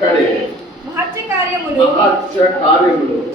ఒక్కడే మహత్య కార్యములు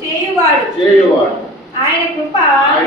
చేయువాడు ఆయన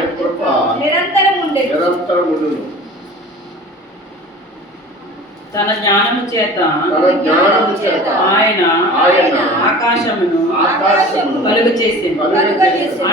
కృప నిరంతరం ఉండెను. తన జ్ఞానము చేత ఆయన ఆకాశమును కలుగు చేసింది.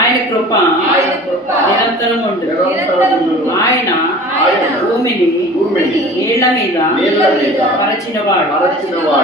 ఆయన కృప నిరంతరం ఉండెను. ఆయన భూమిని నీళ్ల మీద పరచినవాడు.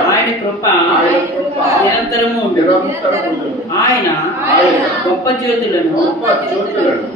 ఆయన కృప నిరంతరము ఉండెను. ఆయన గొప్ప జ్యోతులను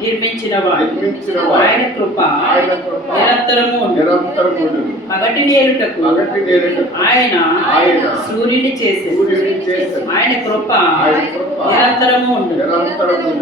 నిర్మించినవాడు. ఆయన కృప నిరంతరము ఉండెను. పగటి నేలుటకు ఆయన సూర్యుని చేసెను. ఆయన కృప నిరంతరము ఉండెను.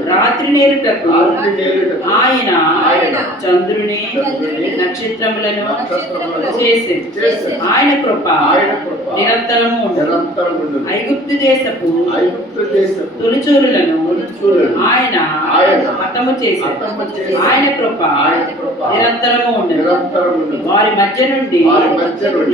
రాత్రి నేలుటకు ఆయన చంద్రుని నక్షత్రములను చేసెను. ఆయన కృప నిరంతరము ఉండెను. ఐగుప్తు దేశపు తొలిచూరులను ఆయన హతము చేసెను. ఆయన కృప నిరంతరము ఉండెను. వారి మధ్య నుండి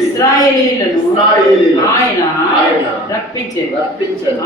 ఇశ్రాయేలీయులను ఆయన రప్పించెను.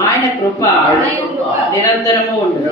ఆయన కృప నిరంతరము ఉండెను.